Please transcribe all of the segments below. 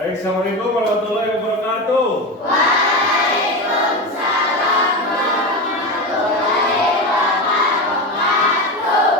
Baik, assalamualaikum warahmatullahi wabarakatuh. Waalaikumsalam warahmatullahi wabarakatuh.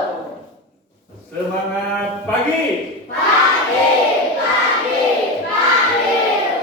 Semangat pagi. Pagi,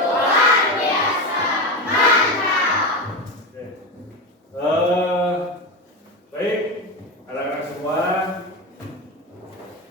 luar biasa, mantap. Baik, anak-anak semua,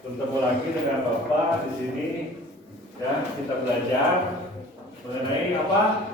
bertemu lagi dengan Bapak di sini. Ya, kita belajar mengenai apa?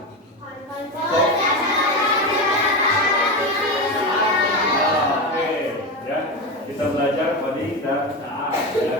Oke, ya, kita belajar coding dan saat. Ya.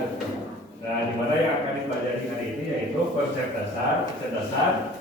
Nah, di mana yang akan dipelajari hari ini yaitu konsep dasar kecerdasan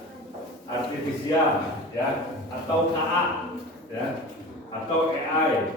artifisial, ya, atau KA, ya, atau AI,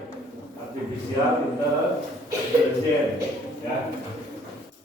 artificial intelligence, ya.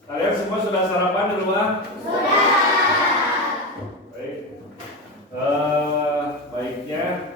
Kalian semua sudah sarapan di rumah? Sudah. Baik. Baiknya,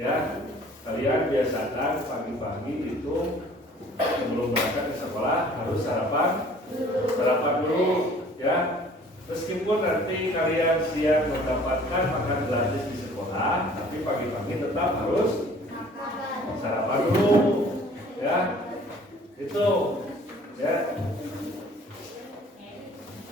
ya, kalian biasakan pagi-pagi itu sebelum berangkat ke sekolah harus sarapan dulu, ya. Meskipun nanti kalian siap mendapatkan makan gratis di sekolah, tapi pagi-pagi tetap harus sarapan dulu, ya. Itu, ya.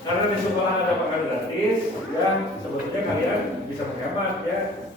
Karena di sekolah ada makan gratis, ya sebetulnya kalian bisa menghemat, ya.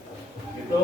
Gitu.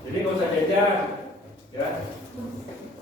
Jadi nggak usah jajan, ya.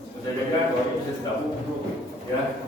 Nggak usah jajan, kalau bisa ditabung dulu, ya.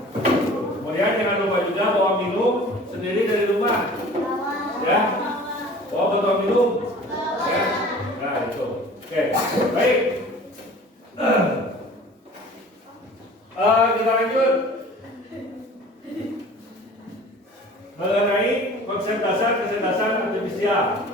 Kemudian jangan lupa juga bawa minum sendiri dari rumah, ya. Bawa botol minum, ya. Nah itu. Oke, baik. Kita lanjut mengenai konsep dasar kecerdasan artifisial,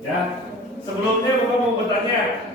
ya. Sebelumnya Bapak mau bertanya,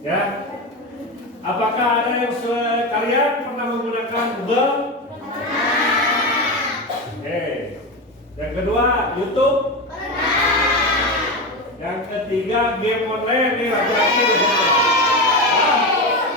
ya, apakah ada yang kalian pernah menggunakan Google? Oke. Yang kedua, YouTube? Yang ketiga, game online nih laki-laki.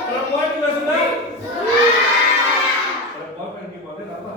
Perempuan juga sudah? Perempuan main game online apa?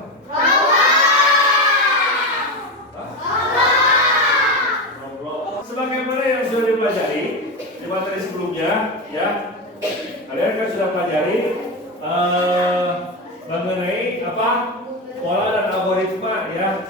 Sebagaimana yang sudah dipelajari di materi sebelumnya, ya, kalian kan sudah pelajari mengenai apa pola dan algoritma, ya,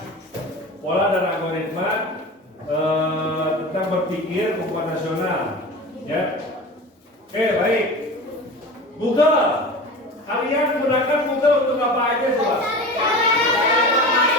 pola dan algoritma tentang berpikir kumpulan nasional, ya. Oke, baik. Google, kalian gunakan Google untuk apa aja coba?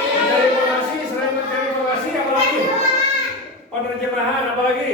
Mencari informasi, selain mencari informasi apa lagi? Penerjemahan apa lagi?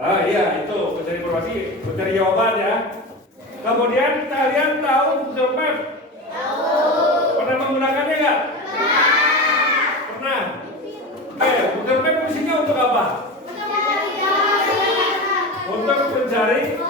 Iya itu mencari informasi, mencari jawaban, ya. Kemudian kalian tahu Google Map? Tahu. Pernah menggunakannya nggak? Pernah. Google Map fungsinya untuk apa? Untuk mencari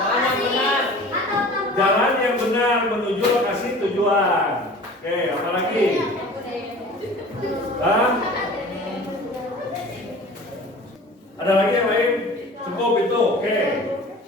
jalan yang benar menuju lokasi tujuan. Oke, apa lagi? Ada lagi yang lain? Cukup itu. Oke.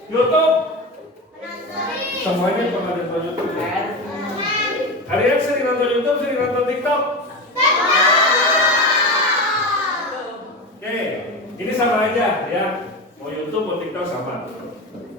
YouTube. Semuanya pernah nonton YouTube, ya? Kalian sering nonton YouTube, sering nonton TikTok? Oke. Ini sama aja, ya. Mau YouTube, mau TikTok sama.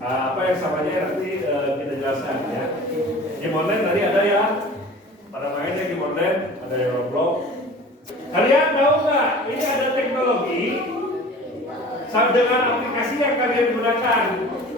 Apa yang samanya nanti kita jelaskan, ya. Game online tadi ada, ya. Pada mainnya game online, ada yang Roblox. Kalian tahu nggak? Ini ada teknologi dengan aplikasi yang kalian gunakan,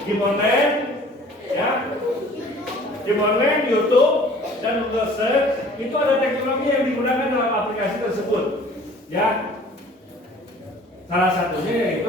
game online, ya, game online, YouTube, dan Google Search. Itu ada teknologi yang digunakan dalam aplikasi tersebut, ya. Salah satunya yaitu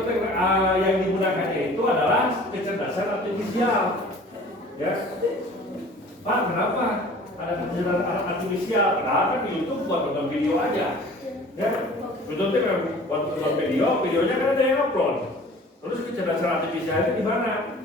yang digunakannya itu adalah kecerdasan artifisial, ya. Pak, kenapa ada kecerdasan artifisial? Karena di YouTube buat nonton video aja, ya. Betul kan buat nonton videonya kan ada yang upload. Terus kecerdasan artifisialnya di mana?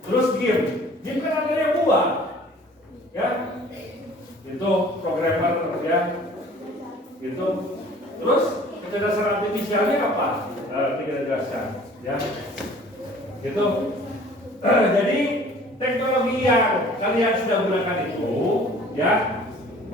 Terus game kan ada yang buat, ya. Itu programmer, ya. Gitu. Terus kecerdasan artifisialnya apa? Kita jelaskan, ya. Gitu. Jadi teknologi yang kalian sudah gunakan itu, ya,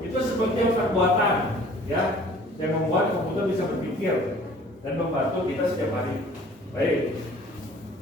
itu seperti otak buatan, ya. yang membuat komputer bisa berpikir dan membantu kita setiap hari. Baik.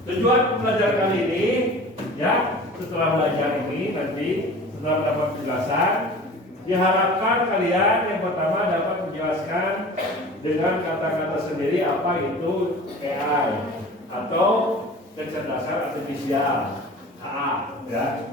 Tujuan pembelajaran kali ini, ya, setelah belajar ini nanti setelah mendapat penjelasan, diharapkan kalian yang pertama dapat menjelaskan dengan kata-kata sendiri apa itu AI atau kecerdasan artifisial (AA). Ya.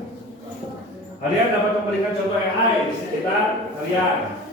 Kalian dapat memberikan contoh AI di sekitar kalian.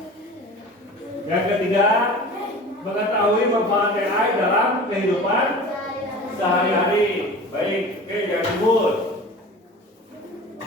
Yang ketiga, mengetahui manfaat AI dalam kehidupan sehari-hari. Baik, oke, jangan ribut.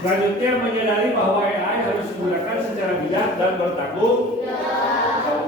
Selanjutnya, menyadari bahwa AI harus digunakan secara bijak dan bertanggung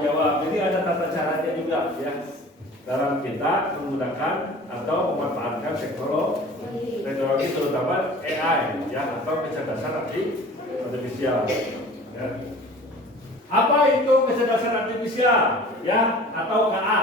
jawab. Jadi ada tata caranya juga, ya, dalam kita menggunakan atau memanfaatkan teknologi terutama AI, ya, atau kecerdasan artifisial. Ya. Apa itu kecerdasan artifisial, ya, atau KA?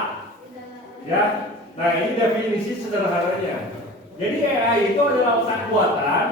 Ya. Nah, ini definisi sederhananya. Jadi AI itu adalah otak buatan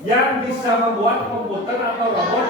yang bisa membuat komputer atau robot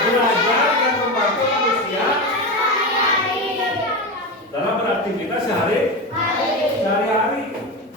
belajar dan membantu manusia dalam beraktivitas sehari-hari.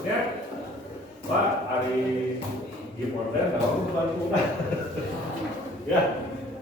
Ya, Pak, hari gimana kalau membantu? Ya,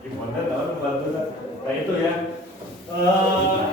gimana kalau membantu? Nah itu ya.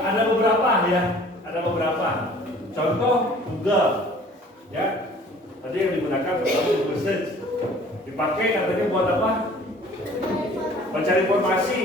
Ada beberapa. Contoh Google, ya. Tadi yang digunakan adalah Google Search. Dipakai katanya buat apa? Mencari informasi.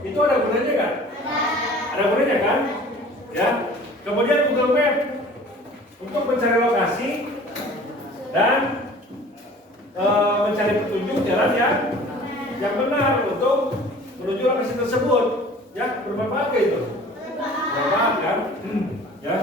Itu ada gunanya kan? Ada gunanya kan? Ya. Kemudian Google Map untuk mencari lokasi dan mencari petunjuk jalan yang benar untuk menuju lokasi tersebut. Ya, bermanfaat itu. Bermanfaat kan? Ya.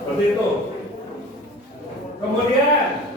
Seperti itu. Kemudian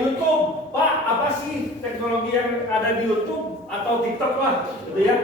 YouTube, Pak, apa sih teknologi yang ada di YouTube atau TikTok lah, gitu ya?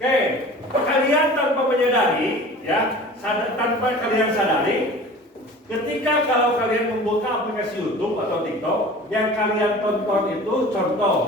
Oke, kalian tanpa menyadari, ya, tanpa kalian sadari, ketika kalau kalian membuka aplikasi YouTube atau TikTok, yang kalian tonton itu contoh,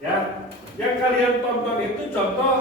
ya, yang kalian tonton itu contoh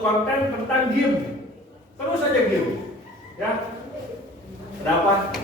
konten tentang game, terus aja game, ya. Ada apa?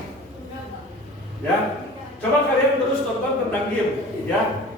Ya, coba kalian terus tonton tentang game, ya.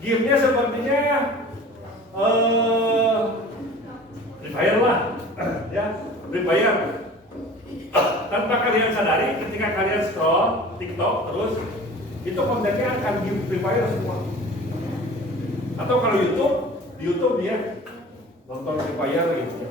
Gamenya sepertinya Free Fire lah, ya, Free Fire. Tanpa kalian sadari, ketika kalian scroll TikTok terus, itu kontennya akan game Free Fire semua. Atau kalau di YouTube dia nonton Free Fire gitu.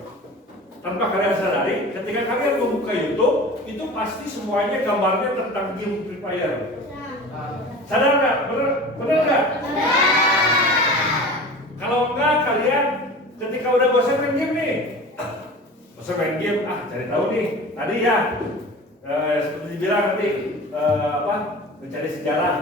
Tanpa kalian sadari, ketika kalian membuka YouTube, itu pasti semuanya gambarnya tentang game Free Fire. Sadar nggak? Bener nggak? Kalau enggak, kalian ketika udah bosan main game nih, bosan main game, cari tahu nih. Tadi ya, seperti dibilang nanti mencari sejarah,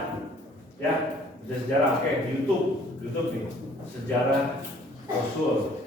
ya, mencari sejarah. Oke, di YouTube nih, sejarah Rasul,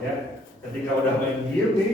ya. Ketika udah main game nih,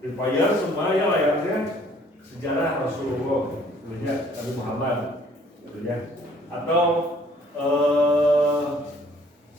Free Fire semua ya layarnya sejarah Rasulullah, tentunya Nabi Muhammad, tentunya. Atau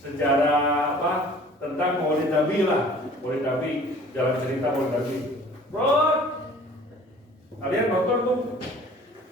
sejarah apa tentang Maulid Nabi lah, Maulid Nabi, jalan cerita Maulid Nabi. Bro, kalian nonton tuh,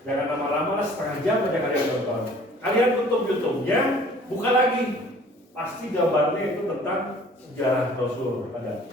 jangan lama-lama lah, setengah jam aja kalian nonton. Kalian tutup YouTube-nya, buka lagi, pasti gambarnya itu tentang sejarah Rasul ada.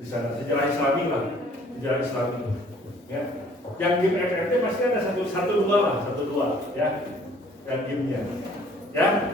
Di sana sejarah Islami lah, sejarah Islami, ya. Yang game FFT pasti ada satu dua, ya, yang gamenya, ya.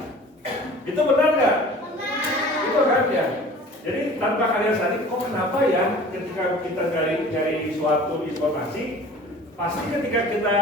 Itu benar nggak? Benar. Itu kan ya. Jadi tanpa kalian sadari, kok kenapa ya ketika kita cari suatu informasi, pasti ketika kita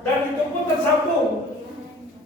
dan itu pun tersambung.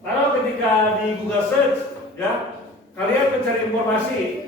Kalau ketika di Google Search, ya, kalian mencari informasi.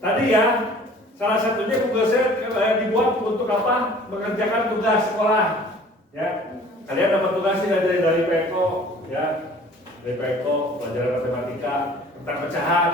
Tadi ya, salah satunya Google Search dibuat untuk apa? Mengerjakan tugas sekolah. Ya, kalian dapat tugasnya dari PEKO, ya, dari PEKO, pelajaran matematika tentang pecahan,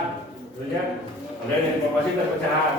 ya. Kalian yang informasi tentang pecahan.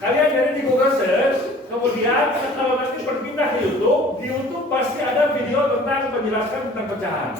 Kalian jadi di Google Search, kemudian kalau nanti berpindah ke YouTube, di YouTube pasti ada video tentang menjelaskan tentang pecahan.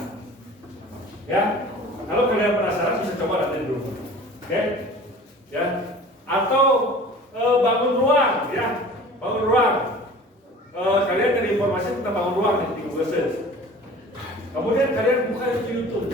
Ya, Kalau kalian penasaran bisa coba nanti di rumah. Oke? Ya. Atau bangun ruang, ya. Bangun ruang. Kalian cari informasi tentang bangun ruang di Google Search. Kemudian kalian buka di YouTube.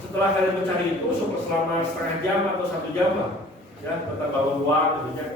Setelah kalian mencari itu selama setengah jam atau 1 jam lah, ya, tentang bangun ruang, gitu ya,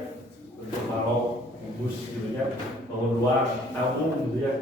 balok, bus, gitu ya, bangun ruang, tabung, gitu ya.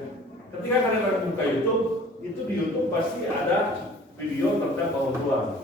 Ketika kalian buka YouTube, itu di YouTube pasti ada video tentang bangun ruang,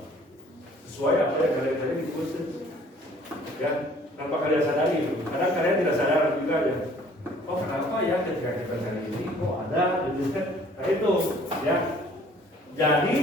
sesuai apa yang kalian cari di Google Search. Ya, tanpa kalian sadari, kadang kalian tidak sadar juga ya. Oh kenapa ya ketika kita cari ini kok ada gitu kan? Nah itu ya. Jadi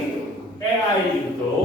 AI itu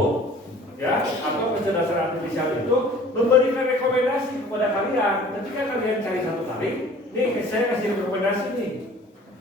ya atau kecerdasan artifisial itu memberikan rekomendasi kepada kalian ketika kalian cari satu kali. Nih saya kasih rekomendasi nih,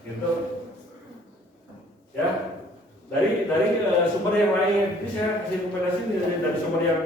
gitu. Ya dari sumber yang lain. Jadi saya kasih rekomendasi dari sumber yang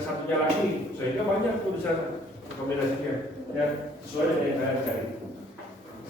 satunya lagi sehingga banyak tuh di sana rekomendasinya ya sesuai dengan yang kalian cari.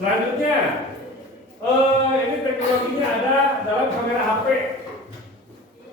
Selanjutnya ini teknologinya ada dalam kamera HP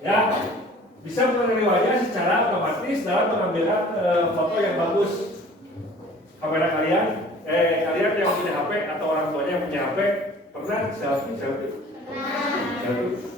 ya, bisa mengenali wajah secara otomatis dalam mengambil foto yang bagus. Kamera kalian yang punya HP atau orang tuanya yang punya HP pernah selfie?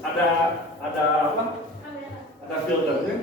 Ada apa? Ada filternya?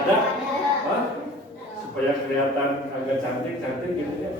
Ada? Apa? Supaya kelihatan agak cantik gitu ya.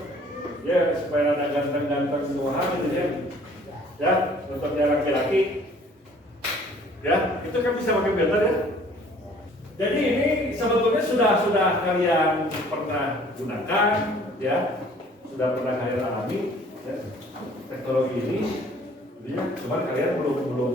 Ya supaya ada ganteng-ganteng semua gitu ya. Ya, untuk yang laki-laki. Ya, itu kan bisa pakai filter ya. Jadi ini sebetulnya sudah kalian pernah gunakan ya. Sudah pernah kalian alami ya. Teknologi ini ya, cuman kalian belum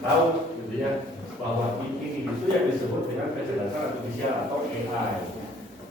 tahu gitu ya bahwa ini itu yang disebut dengan kecerdasan artifisial atau AI.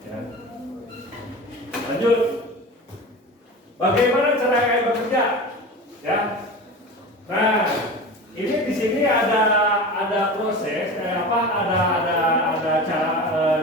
Ya. Lanjut, bagaimana cara AI bekerja? Ya, nah ini di sini ada proses, ada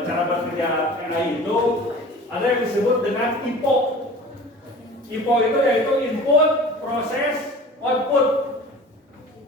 cara bekerja AI itu ada yang disebut dengan IPO. IPO itu yaitu input, proses, output.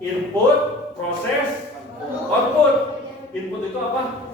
Input, proses, output. Input itu apa?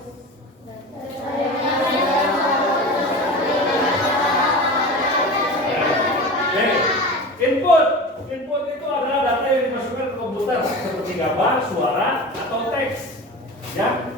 Input itu adalah data yang dimasukkan ke komputer seperti gambar, suara, atau teks, ya,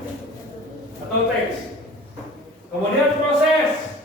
atau teks. Kemudian proses,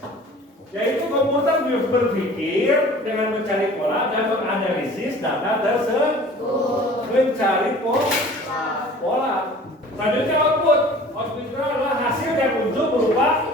yaitu komputer berpikir dengan mencari pola dan menganalisis data tersebut, mencari pola. Selanjutnya output itu adalah hasil yang muncul berupa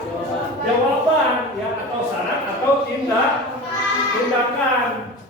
jawaban, ya, atau saran atau tindakan,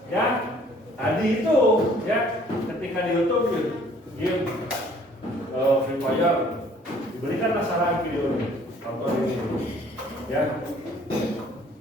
ya. Tadi itu, ya, ketika di YouTube, game Free Fire, diberikanlah saran video ini, tonton ini, ya.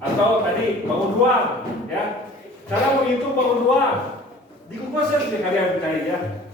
Atau tadi bangun ruang, ya. Cara menghitung bangun ruang di Google Search nih kalian cari ya.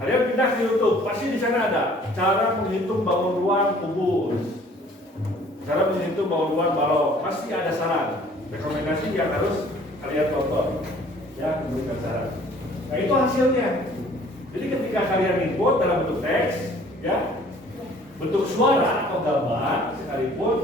Kalian pindah ke YouTube, pasti di sana ada cara menghitung bangun ruang kubus, cara menghitung bangun ruang balok, pasti ada saran, rekomendasi yang harus kalian tonton. Ya, memberikan saran. Nah itu hasilnya. Jadi ketika kalian input dalam bentuk teks, ya, bentuk suara atau gambar sekalipun,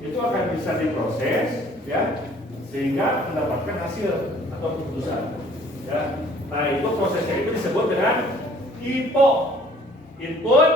itu akan bisa diproses, ya, sehingga mendapatkan hasil atau keputusan. Ya. Nah itu prosesnya itu disebut dengan IPO. Input,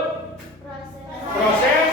proses,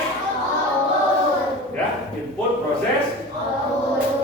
ya, input, proses.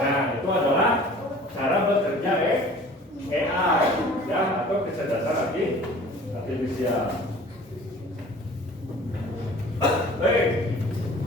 Nah itu adalah cara bekerja AI, ya, atau kecerdasan artifisial. Baik,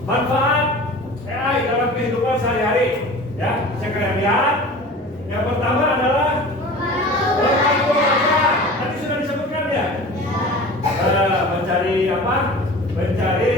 manfaat AI dalam kehidupan sehari-hari, ya, bisa kalian lihat. Yang pertama adalah membantu apa? Tadi sudah disebutkan ya. Mencari apa? Mencari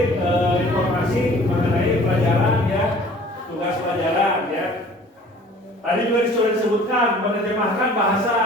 informasi mengenai pelajaran, ya, tugas pelajaran, ya. Tadi juga sudah disebutkan menerjemahkan bahasa,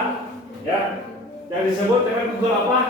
ya, yang disebut dengan Google apa?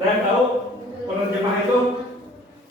Kalian tahu penerjemah itu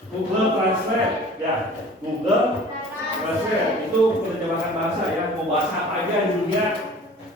Google Translate, ya, Google Translate itu penerjemahan bahasa, ya, mau bahasa apa aja di dunia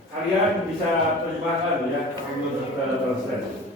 kalian bisa terjemahkan, ya, Google Translate.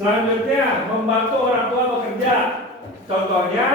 Selanjutnya, membantu orang tua bekerja. Contohnya,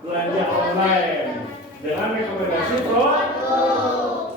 belanja online dengan rekomendasi produk.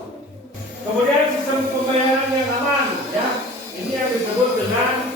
Kemudian sistem pembayaran yang aman, ya. Ini yang disebut dengan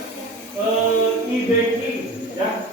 e-banking, ya,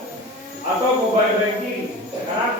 atau mobile banking. Sekarang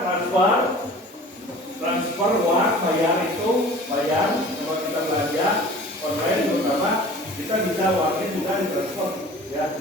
transfer uang, bayar kalau kita belanja online terutama kita bisa uangnya juga ditransfer, ya.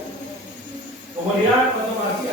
Kemudian otomasi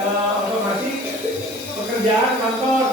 pekerjaan kantor.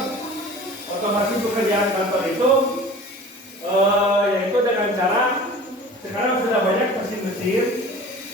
Otomasi pekerjaan kantor itu yaitu dengan cara sekarang sudah banyak mesin-mesin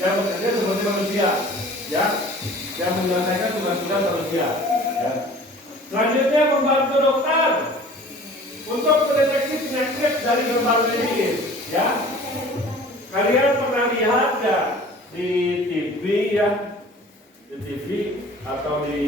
yang bekerja seperti manusia, ya, yang menyelesaikan tugas-tugas manusia, ya. Selanjutnya membantu dokter untuk mendeteksi penyakit dari gambar medis, ya. Kalian pernah lihat ya di TV, ya, di TV atau di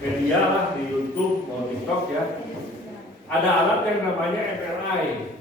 media lah, di YouTube atau TikTok, ya. Ada alat yang namanya MRI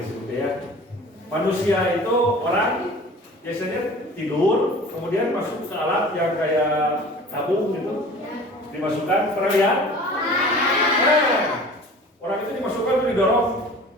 disebutnya, ya. Manusia itu orang biasanya tidur, kemudian masuk ke alat yang kayak tabung gitu, dimasukkan, pernah lihat? Orang itu dimasukkan tuh, didorong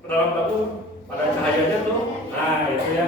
ke dalam tabung, ada cahayanya tuh, nah itu ya.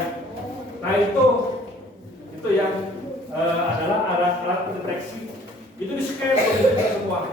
Nah itu yang adalah alat pendeteksi, itu di scan semua.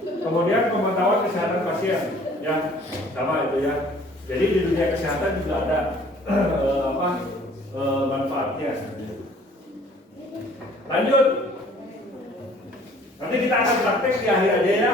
Kemudian pemantauan kesehatan pasien, ya, sama itu ya. Jadi di dunia kesehatan juga ada manfaatnya. Lanjut, nanti kita akan praktek di akhir aja, ya.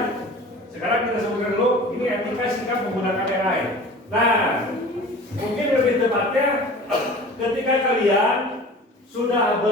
Sekarang kita sebutkan dulu, ini etika sikap menggunakan AI. Nah, mungkin lebih tepatnya ketika kalian sudah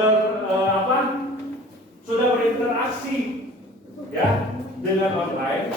sudah berinteraksi, ya, dengan online,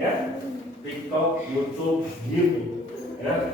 ya, TikTok, YouTube, game, ya,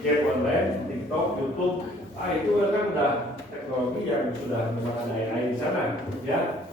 game online, TikTok, YouTube, itu kan udah teknologi yang sudah menggunakan AI di sana, ya.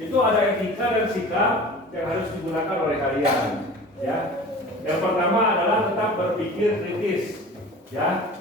Itu ada etika dan sikap yang harus digunakan oleh kalian, ya. Yang pertama adalah tetap berpikir kritis, ya.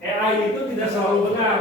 AI itu tidak selalu benar,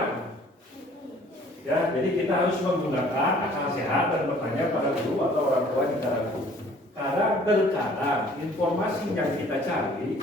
ya. Jadi kita harus menggunakan akal sehat dan bertanya pada guru atau orang tua kita ragu. Karena terkadang informasi yang kita cari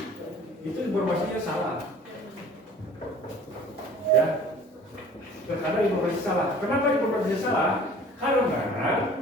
itu informasinya salah, ya. Terkadang informasi salah. Kenapa informasinya salah? Karena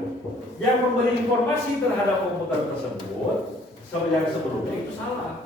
yang memberi informasi terhadap komputer tersebut yang sebelumnya itu salah.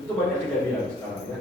Itu banyak kejadian sekarang, ya,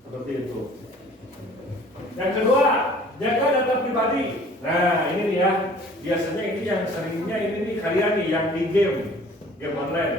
seperti itu. Yang kedua, jaga data pribadi. Nah ini nih, ya, biasanya ini yang seringnya ini nih kalian nih yang di game online,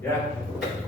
ya.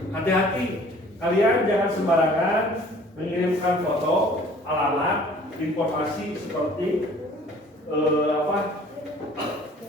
Hati-hati, kalian jangan sembarangan mengirimkan foto, alamat, informasi seperti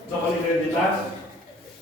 nomor identitas,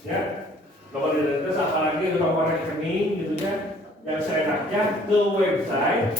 ya, nomor identitas, apalagi nomor rekening gitu, ya, yang seenaknya ke website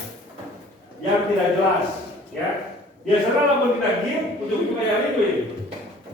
yang tidak jelas, ya. Biasanya kalau kita game, ujung-ujungnya yang itu,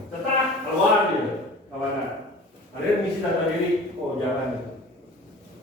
cetak keluar gitu, kemana? Kalian misi data diri, oh jangan.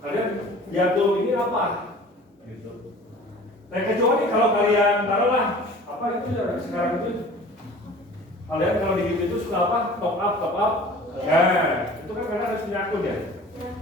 Kalian jatuh ini apa? Gitu. Nah kecuali kalau kalian taruhlah apa itu ya sekarang itu. Kalian kalau di game itu suka apa? Top up. Nah, itu kan karena harus punya akun, ya.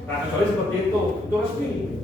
Nah, kecuali seperti itu resmi.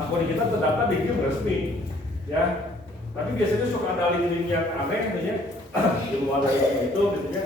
Akun kita terdaftar di game resmi, ya. Tapi biasanya suka ada link-link yang aneh, gitu ya. Di luar dari itu, gitu ya.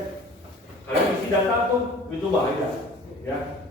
Kalian isi data tuh, itu bahaya, ya.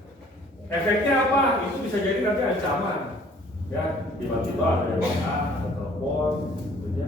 Efeknya apa? Itu bisa jadi nanti ancaman, ya. Tiba-tiba ada yang ada telepon, gitu ya.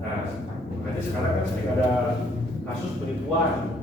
Nah, nanti sekarang kan sering ada kasus penipuan,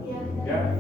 ya,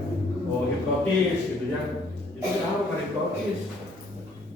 hipnotis, gitu ya. Itu kalau hipnotis,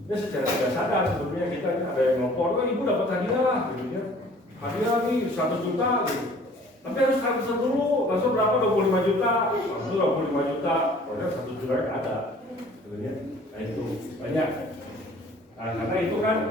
ya secara tidak sadar sebetulnya kita ada yang nelfon, ibu dapat hadiah, gitu ya. Hadiah nih 100 juta, gitu. Tapi harus transfer dulu, transfer berapa? 25 juta, langsung 25 juta, padahal 1 juta ada, gitu ya. Nah itu banyak. Nah karena itu kan,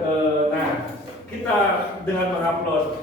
nah kita dengan mengupload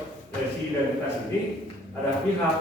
si identitas ini ada pihak,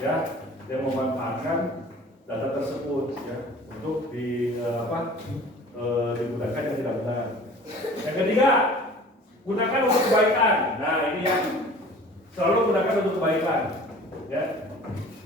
ya, yang memanfaatkan data tersebut, ya, untuk digunakan yang tidak benar. Yang ketiga, gunakan untuk kebaikan. Nah ini yang selalu gunakan untuk kebaikan, ya.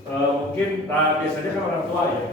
Mungkin, biasanya kan orang tua ya,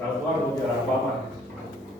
orang tua mengajar apa-apa,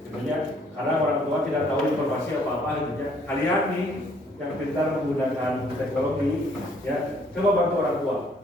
tentunya karena orang tua tidak tahu informasi apa-apa, tentunya kalian nih yang pintar menggunakan teknologi, ya, coba bantu orang tua,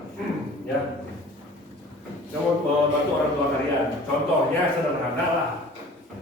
ya, coba bantu orang tua kalian. Contohnya sederhana lah,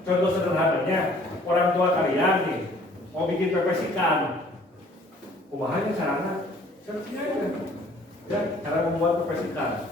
contoh sederhananya orang tua kalian nih mau bikin pepes ikan, kumahanya caranya, seperti aja, ya, cara membuat pepes ikan,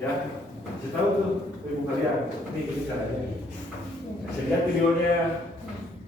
ya, saya tahu tuh ibu kalian, ini caranya, saya lihat videonya,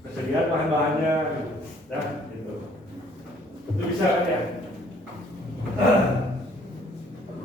saya lihat bahan-bahannya, ya, gitu. Itu bisa kan ya?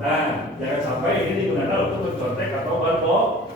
Nah, jangan sampai ini digunakan untuk mencontek atau berbohong.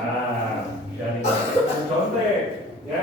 Nah, jangan digunakan untuk mencontek, ya,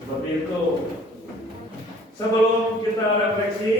seperti itu. Sebelum kita refleksi,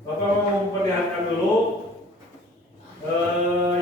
Bapak mau memperlihatkan dulu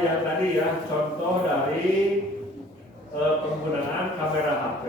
yang tadi ya, contoh dari penggunaan kamera HP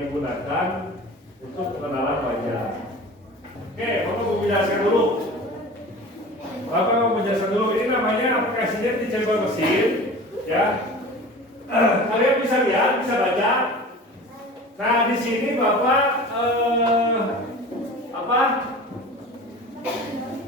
digunakan untuk pengenalan wajah. Oke, Bapak mau menjelaskan dulu. Bapak mau menjelaskan dulu. Ini namanya aplikasinya di Cirebon mesin, ya. Kalian bisa lihat, bisa baca. Nah, di sini Bapak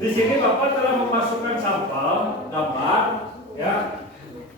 Di sini Bapak telah memasukkan sampel gambar, ya.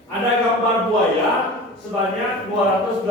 Ada gambar buaya sebanyak 218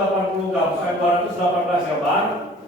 gambar,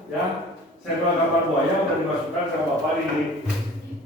ya. Sampel gambar buaya sudah dimasukkan sama Bapak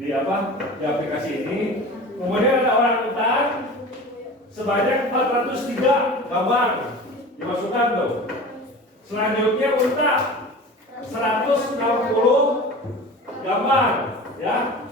di aplikasi ini. Kemudian ada orang utan sebanyak 403 gambar dimasukkan tuh. Selanjutnya unta 160 gambar, ya.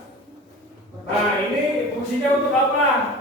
Nah, ini fungsinya untuk apa?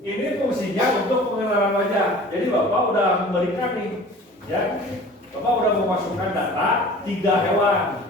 Ini fungsinya untuk pengenalan wajah. Jadi Bapak udah memberikan nih, ya. Bapak udah memasukkan data 3 hewan,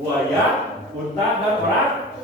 buaya, unta, dan orang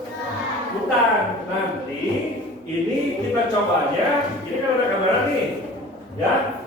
utan. Nanti ini kita cobanya, ini kan ada kamera nih, ya,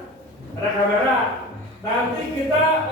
ada kamera. Nanti kita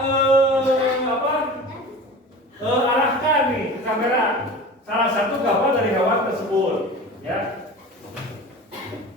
arahkan nih ke kamera salah satu gambar dari hewan tersebut, ya.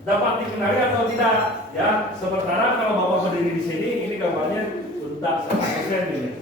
Dapat dikenali atau tidak, ya. Sementara kalau Bapak berdiri di sini, ini gambarnya unta 100% ini.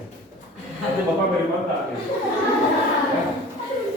Nanti Bapak beri mata, gitu. Ya.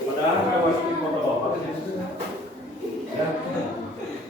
Padahal kalau masukin foto Bapak ke situ, ya.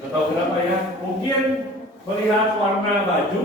Nggak tahu kenapa ya. Mungkin melihat warna baju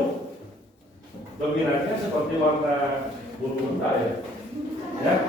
dominannya seperti warna bulu unta ya. Ya.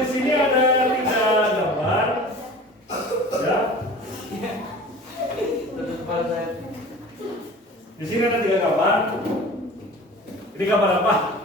Di sini ada 3 gambar, ya. Di sini ada 3 gambar. Ini gambar apa?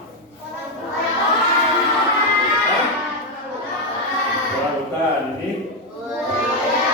Orang hutan. Ini buaya.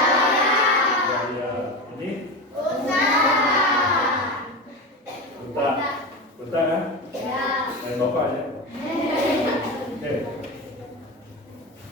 Ini unta kan? Dan Bapak ya. Oke.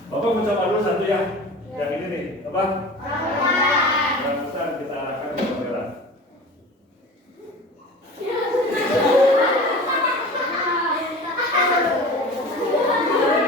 Bapak mencoba dulu satu ya. Yang ini nih, apa? Orang hutan kita arahkan ke kamera.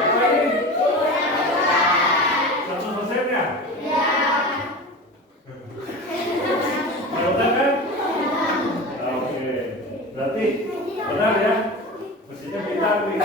Apa ini? 100% ya? Ya udah kan? Oke. Berarti benar ya? Mestinya pintar nih.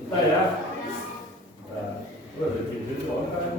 Kita ya. Udah tidur soalnya kan.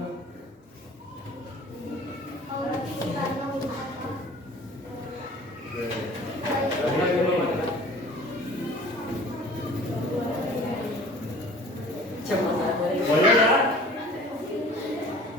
Buaya ya?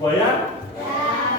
Buaya?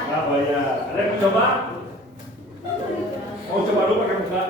Nah, buaya. Ada yang mau coba? Mau coba dulu pakai muka?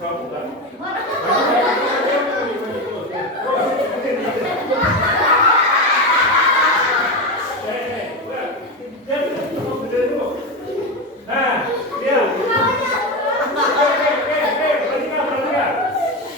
Coba muka.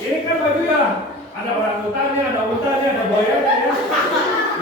Ini kan baju ya, ada orangutannya, ada untannya, ada buayanya ya.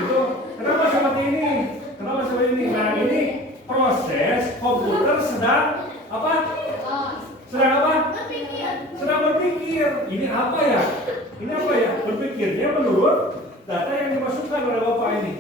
Itu kenapa seperti ini? Kenapa seperti ini? Nah, ini proses komputer sedang apa? Sedang apa? Sedang berpikir. Ini apa ya? Ini apa ya? Berpikirnya menurut data yang dimasukkan oleh Bapak ini.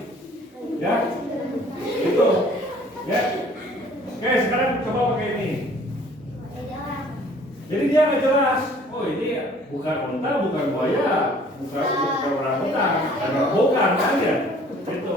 Ya, itu. Ya. Oke, sekarang coba pakai ini. Jadi dia nggak jelas. Oh ini bukan unta, bukan buaya, bukan orang hutan, bukan kan ya? Itu.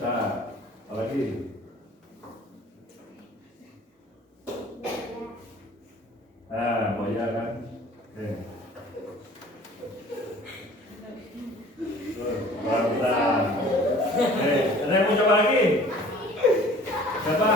Nah, apalagi? Nah, buaya kan? Oke. Mantap. Oke, ada yang mau coba lagi? Siapa?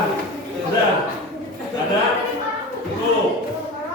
Sudah? Ada? Tuh.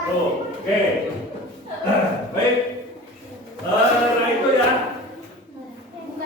Oke. Baik. Nah itu ya.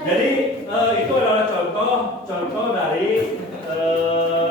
Jadi itu adalah contoh dari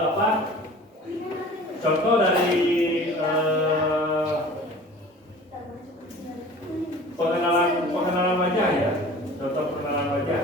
apa? Contoh dari pengenalan wajah ya. Contoh pengenalan wajah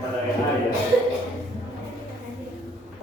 pada AI ya.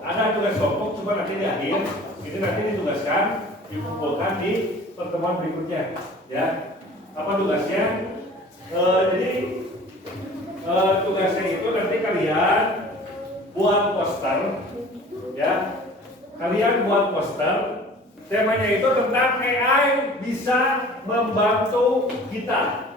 Ada tugas kelompok, coba nanti di akhir. Ini nanti ditugaskan, dikumpulkan di pertemuan berikutnya, ya. Apa tugasnya? Jadi tugasnya itu nanti kalian buat poster, ya. Kalian buat poster. Temanya itu tentang AI bisa membantu kita,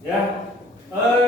ya.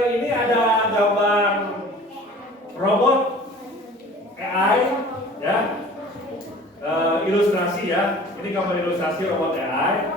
Ini ada gambar robot AI, ya. Ilustrasi ya. Ini gambar ilustrasi robot AI.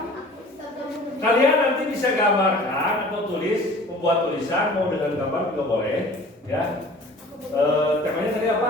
Kalian nanti bisa gambarkan atau tulis, membuat tulisan mau dengan gambar juga boleh, ya. Temanya tadi apa?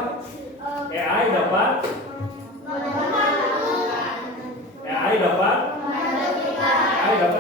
AI dapat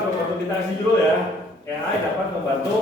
membantu kita sih dulu ya. AI dapat membantu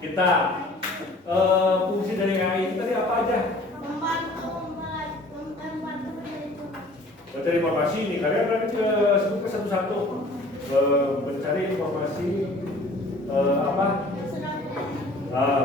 kita. Fungsi dari AI itu tadi apa aja? Mencari informasi ini kalian nanti sebutkan satu-satu. Mencari informasi apa?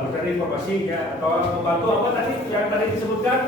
Mencari informasinya atau membantu apa tadi yang tadi disebutkan?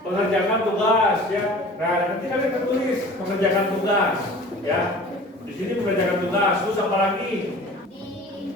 Mengerjakan tugas ya. Nah nanti kalian tertulis mengerjakan tugas ya. Di sini mengerjakan tugas. Terus apa lagi?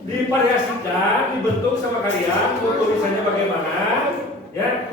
Divariasikan, dibentuk sama kalian. Tulisannya bagaimana? Ya.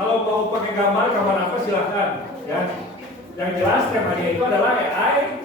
Kalau mau pakai gambar apa silahkan ya. Yang jelas temanya itu adalah AI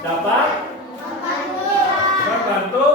dapat membantu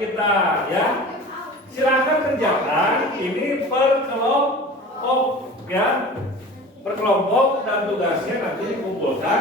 kita ya. Silahkan kerjakan ini per kelompok ya. Per kelompok dan tugasnya nanti dikumpulkan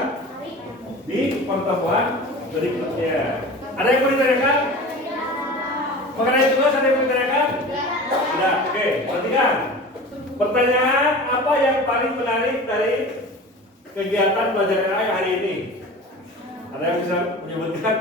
di pertemuan berikutnya. Ada yang mau ditanyakan? Mengenai tugas ada yang mau ditanyakan? Sudah, oke, perhatikan. Pertanyaan apa yang paling menarik dari kegiatan belajar AI hari ini? Ada yang bisa menyebutkan?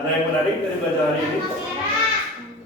Ada yang menarik dari belajar hari ini?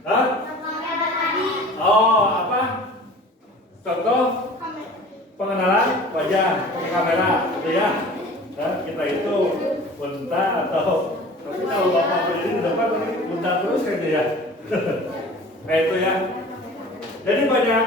Hah? Oh, apa? Contoh pengenalan wajah pakai kamera, gitu ya. Nah, kita itu unta atau tapi kalau bapak berdiri di depan unta terus gitu ya. Nah itu ya. Jadi banyak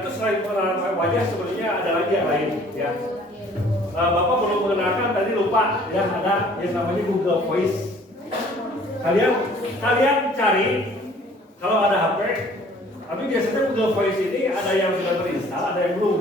itu selain pengenalan wajah sebenarnya ada lagi yang lain ya. Bapak belum mengenalkan tadi lupa ya ada yang namanya Google Voice. Kalian cari kalau ada HP, tapi biasanya Google Voice ini ada yang sudah terinstall, ada yang belum.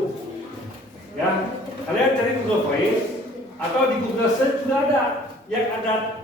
Ya, kalian cari Google Voice atau di Google Search juga ada yang ada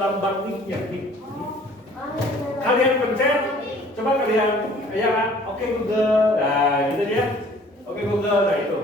lambang mic-nya. Kalian pencet, coba kalian ya oke Google, nah gitu ya. Oke Google, nah itu.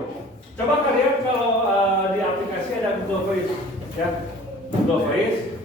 Coba kalian kalau di aplikasi ada Google Voice, ya Google Voice.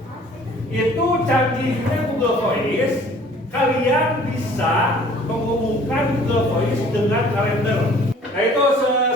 Itu canggihnya Google Voice, kalian bisa menghubungkan Google Voice dengan kalender. Nah itu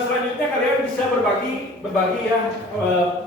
selanjutnya kalian bisa berbagi ya,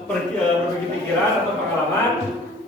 berbagi pikiran atau pengalaman.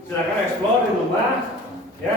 Silakan explore di rumah, ya.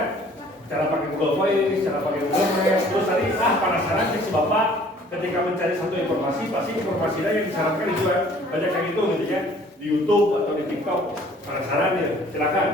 Cara pakai Google Voice, cara pakai Google Maps. Terus tadi penasaran si bapak ketika mencari satu informasi, pasti informasinya yang disarankan itu banyak yang itu gitu ya, di YouTube atau di TikTok. Penasaran ya, silakan.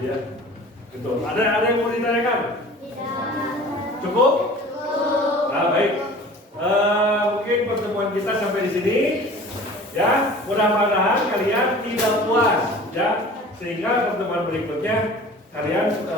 Ya. Gitu. Ada yang mau ditanyakan? Cukup? Nah, baik. Mungkin pertemuan kita sampai di sini. Ya, mudah-mudahan kalian tidak puas, ya, sehingga pertemuan berikutnya kalian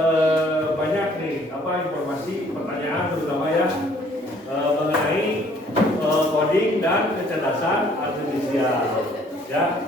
banyak nih informasi, pertanyaan terutama ya mengenai coding dan kecerdasan artifisial. Ya,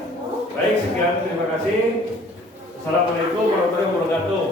baik, sekian, terima kasih. Assalamualaikum warahmatullahi wabarakatuh.